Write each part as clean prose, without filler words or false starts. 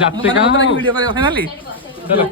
जाते का वीडियो करे फाइनली चलो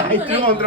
गायत्री मंत्र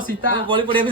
सीता बलि पड़िया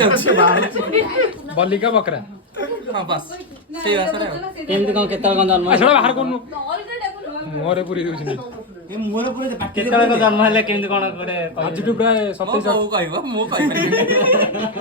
बलिका बकरा हाँ बस सही भाषा केमती कौन केतल कौन जन्म छड़ा बाहर कोनु मोरे पूरी दोछ नि ए मोरे पूरे केतल को जन्म हेले केमती कौन करे आजटु प्राय 27 कहबो मो कहबो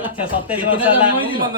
अच्छा 27 वर्ष होला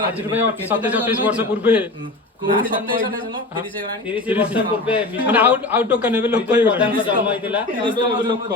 आजटु प्राय 27 वर्ष पूर्वे 30 वर्ष पूर्वे माने आउट टोकन हेबे लोक कहि गला जन्म होइतिला लोक लोक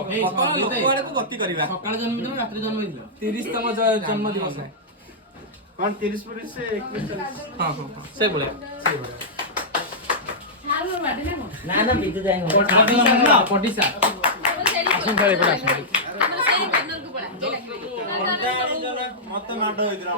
वाले को गति करबा सकाळ जन्म दिनो रात्री जन्म दिनो 30तम जन्म दिवस है कौन 30 पूरे से 21 हां हां से बोले ना ना बिजु जाई हो पटिसा आसन खाली पड़ा मत माड होइद्रा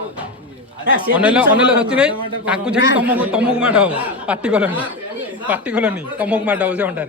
अनेल अनेल सच्ची नहीं ताकू छेड़ी तमको माड हो पार्टी कलनी तमको माड हो से अंडा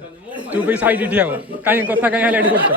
तू भी साइड ठिया हो काई कथा काई हाइलाइट करछ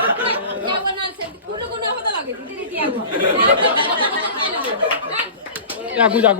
आगु जा न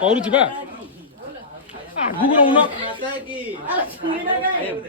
करू छिबा आगु को रहउन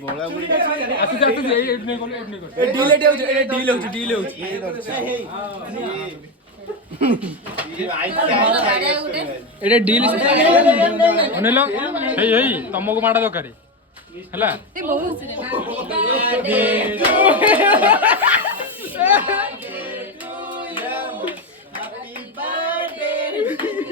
बोला बुड़ी आसु जा तू एट नहीं कोले डील हो एटे डील अनेल हेई तमको माडा दरकारी हला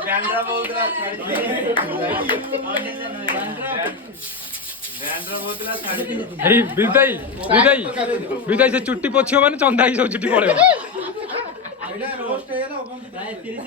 बैंड्रा बोलरा हेई विदाई से चुट्टी पोछियो माने चंदा ही सब चुट्टी पळेबो एडा रोस्ट है ना प्राय 30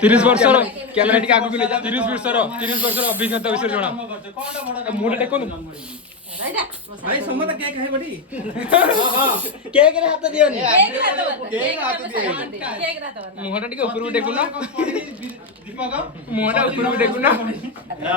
तीस वर्ष अभिज्ञता विषय जना मुंडे टेकनु भाई समत केक है बड़ी केक रे हाथ दियो नि केक हाथ दियो मुहटा टिके ऊपर टेकु ना दीपक मुहटा ऊपर टेकु ना ना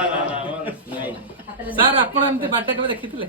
सर आपण एमते बाटा केबे देखिथिले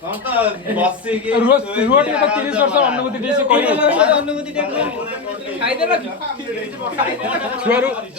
कौन तो बॉसी के रोड में तो 30 वर्ष अनुभूति देसी कोई अनुभूति देखो खाइ देला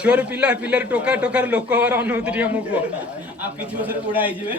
छुआरु पिल्ला टोका लोक हर अनुभूति टिया मुको आ पिछु से उड़ाई जिवे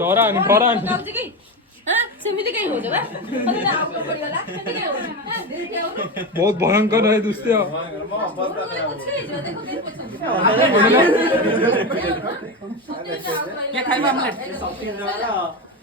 डरान हां सेमिति कहीं हो जाबे पता आउट पड़ी वाला सेमिति कहीं हो हां धीरे के आओ बहुत भयंकर है दोस्तों देखो कहीं पसंद क्या खाइबा आमलेट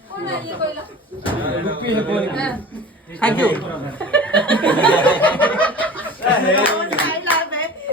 कौन है ये कोइला रुपी है बोल थैंक यू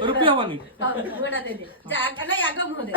रुपी हवनी गोडा दे दे जा नहीं आगो मुह दे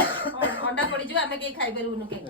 अंडा पड़ी जो हमें के खाइ बेरु केक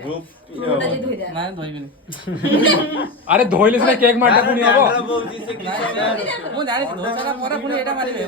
गोडा जे धोइ दे ना धोइबेनी अरे धोइले से केक मारटा पुनी हबो मु जानि धोसाला परे पुनी एटा मारिबे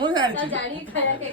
मु जानि जानी खाया केक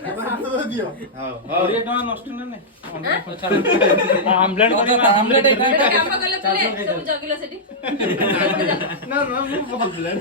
दियो हां ये टका नष्ट ना नहीं आमलेट एटा काम करले चले सब जगिलो सेठी ना मु बोलले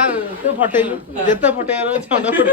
ना तू फटेलु जेते फटेरो छंड फटे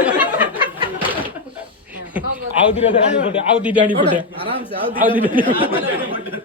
आउ दिरे दानी फटे आउ दी दानी फटे आराम से आउ दी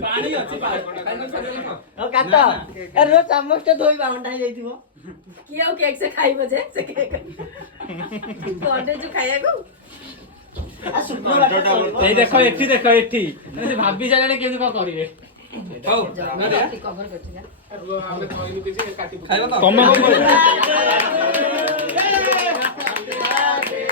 पानी अछि ओ काटा ए रो चम्मच तो धोई बाउंडा ही जाइथिबो कियो केक से खाइबो जे से केक कोडे जो खाया को आ सुनो ए देखो एठी भाभी जाने केमि को करिवे हौ कवर करछि जा आमे थोइनु दिसे काटी खाइबा तमे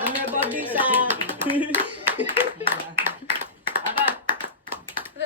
हमें बॉडी सा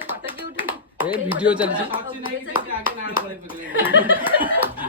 फोटो की उठे ए वीडियो चलछि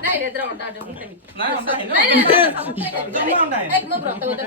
ନାଇଁ ଏଥର ଅଣ୍ଡା ଅଣ୍ଡା ମୁତେମି ନାଇଁ, ଅଣ୍ଡା ହେଇନି। ନାଇଁ ଜମା ଅଣ୍ଡା ହେଇନି। ଏକ ମୋ ବ୍ରତ ବୋଧ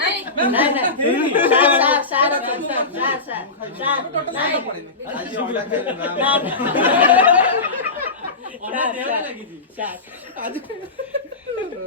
ନାଇଁ ନାଇଁ ନାଇଁ ସାର୍ ନାଇଁ ଆଜି ଅଣ୍ଡା ଖାଇଲେ ନା।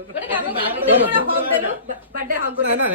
ଗୋଟେ କାମ କର ତୁ ଗୋଟେ ହଗ ଦେଲୁ ବାର୍ଥଡେ ହଗ ନା, ନା,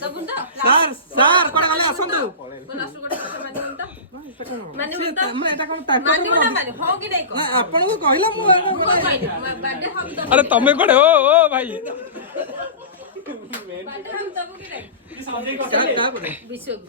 ସବୁ ତ ସାର୍ ସାର୍ କୁଆଡେ ଗଲେ ଆସନ୍ତୁ। ଲାଷ୍ଟ ଗୋଟେ କଥା ମାନିବୁନି ତ ମାନିବୁନି ତ ଏଟା କଣ ତାଙ୍କ ମାନିବୁ ନା ମାନି ହଁ କି ନାଇଁ କହ ଆପଣଙ୍କୁ କହିଲା ମୁଁ ବାର୍ଥଡେ ହଗ ଦବୁ ଆରେ ତମେ କୋଟେ ଓ ଭାଇ ବାର୍ଥଡେ ହଗ ଦବୁ କି ନାଇଁ ତାପରେ ବିଶ୍ୱକୁ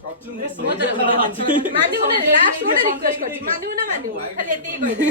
ମାନିବୁ ନା ଲାଷ୍ଟ ଗୋଟେ ରିକ୍ୱେଷ୍ଟ କରିଛି ମାନିବୁ ନା ମାନିବୁ ଖାଲି ଏତିକି କହିଦେ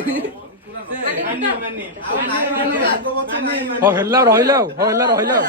ହଉ ହେଲା ରହିଲା ଆଉ ହଉ ହେଲା ରହିଲା ଆଉ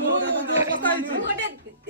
ମୁଁ ଗୋଟେ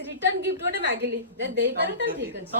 ରିଟର୍ନ ଗିଫ୍ଟ ଗୋଟେ ମାଗିଲି ଯଦି ଦେଇପାରୁ ତାହେଲେ ଠିକ ଅଛି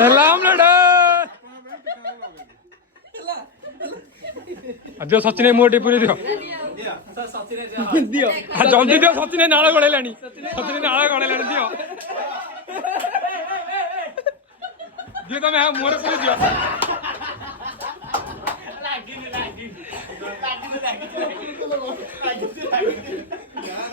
ହେଲା ଆମଲେଟ ଦିଅ ସଚିନ ମୋ ଟିପୁରି ଦିଅ ଜଲ୍ଦି ଦିଅ ସଚିନ ନାଳ ଗଳେଇଲାଣି ସଚିନ ନାଳ ଗଳେଇଲାଣି ଦିଅ ଦିଅ ତମେ ମୁହଁରେ ପୁରୀ ଦିଅ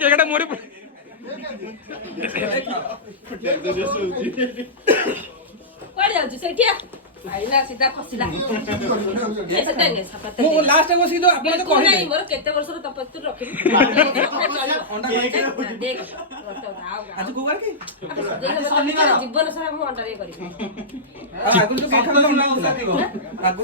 କେକଟା ମୁହଁରେ ପୁରୀ କୁଆଡେ ଯାଉଛି ସେଇଠି ଆଇଲା ସିଧା ଖସିଲା ମୁଁ ଲାଷ୍ଟ ବସି ତ ଆପଣ ତ କହିଲେ ନାଇଁ ମୋର କେତେ ବର୍ଷର ତପସ୍ୟା ରଖିବି ଆଜି କୋବାର କି ଜୀବନ ସାରା ମୁଁ ଅଣ୍ଡାରେ କରିବି ଆଗରୁ ତ କେକ୍ ଖାଉଥିଲା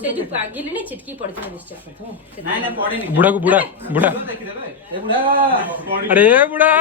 ସେ ଯୋଉ ପାଗିଲିନି ଛିଟକି ପଡିଥିଲା ନିଶ୍ଚୟ ନାଇଁ ନାଇଁ ପଡିନି ବୁଢାକୁ ବୁଢା ଦେଖିଦେବେ ଏ ବୁଢା अरे बुढ़ा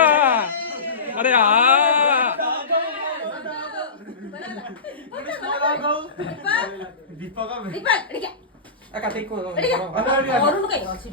अरे आ दीपक କାଟି କୋ ଅରୁଣ କାଇଁ ଅଛି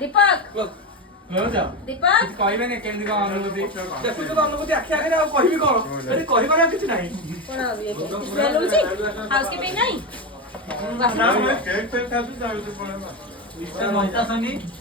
ଦୀପକ ଦୀପକ କହିବେନି କେମିତି କଣ ଅନୁଭୂତି ଦେଖୁଛୁ ତ ଅନୁଭୂତି ଆଖି ଆଗରେ ଆଉ କହିବି କଣ ଏଠି କହିବାର କିଛି ନାହିଁ କଣ ସ୍ମେଲ ହଉଛି ହାଉସ କିପିଂ ନାହିଁ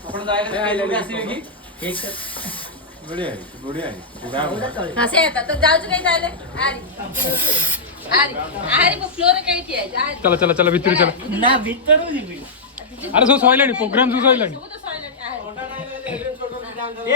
ଆପଣ ଦୟାକରି ଆସିବେ କି ହଁ ସେ ତ ଯାଉଛୁ କାଇଁ ତାହେଲେ ଆରି ଆରି ମୋ ଫ୍ଲୋରରେ କାଇଁ ଠିଆ ହେଇଛି चलो चलो चलो भितर चलो ନା ଭିତରୁ ଯିବି अरे सब सइलानी प्रोग्राम सब सइलानी ସବୁ ତ ସଇଲାଣି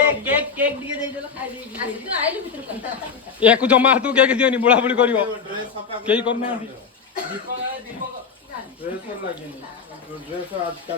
ଆରି କେକ୍ ଟିକେ ଦେଇଦେଲ ଖାଇ ଦେଇକି ଆସି ତୁ ଆଇଲୁ ଭିତରକୁ ୟାକୁ ଜମା ହାତକୁ କେକ୍ ଦିଅନି ବୁଢା ବୁଢୀ କରିବ କେହି କରୁନାହାନ୍ତି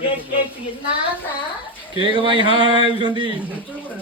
କେକ୍ ଟିକେ ନା କେକ୍ ଭାଇ ହଁ ହେଉଛନ୍ତି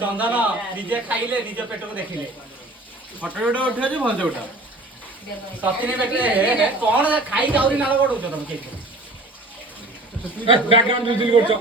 ଚନ୍ଦନ ନିଜେ ଖାଇଲେ ନିଜ ପେଟକୁ ଦେଖିଲେ ଫଟୋ ଗୋଟେ ଉଠେଇଛୁ ଭଲ ଉଠା ସଚିନ ବେଟରେ କଣ ଖାଇକି ଆହୁରି ନାଳ ଗଡଉଛ ତମେ କେକ୍ ବ୍ୟାକଗ୍ରାଉଣ୍ଡ ମ୍ୟୁଜିକ କରୁଛ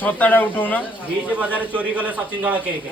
ଛତାଟା ଉଠଉନ ବିଚ ବଜାର ଚୋରି କଲେ ସଚିନ ଦଳ କେକ୍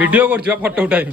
ଭିଡିଓ କରୁଛୁ ଫଟୋ ଉଠାଇବି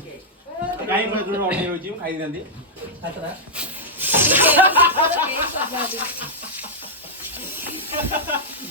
କାଇଁ ମୁଁ ଏଥର ଅଣ୍ଡେଇ ରହୁଛି ମୁଁ ଖାଇଦିଅନ୍ତି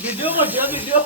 ଭିଡିଓ କରୁଛ ଭିଡିଓ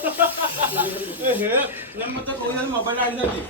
ମତେ କହୁଛନ୍ତି ମୋବାଇଲ ଆଣିଛନ୍ତି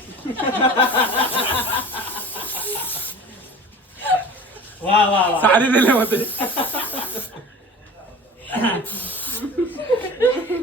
वा वा वा सारी दिले मते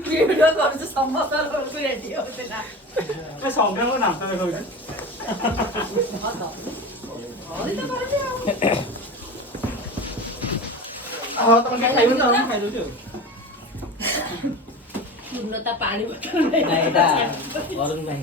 ଭିଡିଓ କରୁଛୁ ସମସ୍ତ ଘରକୁ ରେଡି ହଉଥିଲା मैं सौम्य को नाश्ता में खाऊंगी हाँ तो मैं खाई ना खाई दो जो ପୂର୍ଣ୍ଣତା ପାଣି ବୋତଲ ଅରୁଣ ଭାଇ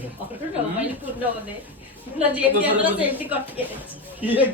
ପୂର୍ଣ୍ଣ ବୋଧେ ପୂର୍ଣ୍ଣ ଯେମିତି ଆମର ସେମିତି କଟି ଯାଇଛି ये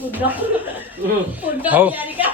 ପୂର୍ଣ୍ଣ ହଉ ତିଆରିକା